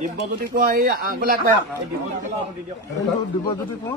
দিব্যজ্যোতি কোৱা এই আগবেলা কয় দিব্যজ্যোতি কোৱা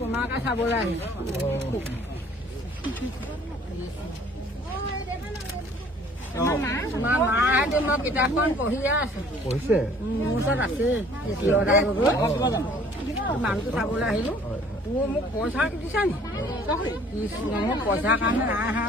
তোমাকে চাবলৈ আহিছো তোমাৰ মাহঁতে মই কিতাপখন পঢ়িয়ে আছো পঢ়িছে মোৰ ওচৰত আছে মানুহটো চাবলৈ আহিলো মোক পইচা দিছা নি কৃষ্ণ মোক পইচাৰ কাৰণে নাই অহা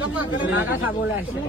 তোমাকে চাবলৈ আহিছে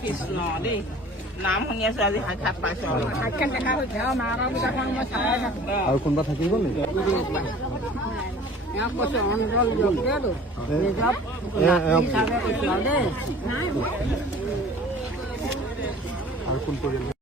কৃষ্ণ দেই নাম শুনি আছো আজি সাক্ষাৎ পাইছো সাক্ষাৎ দেখা হৈছে আৰু মাকৰ কিতাপখন মই চাই থাকো আৰু কোনোবা থাকিব নেকি কৈছো অঞ্চল দিয়ক নিজক হিচাপে কৈছো আৰু দেই নাই আৰু কোন পৰিয়াল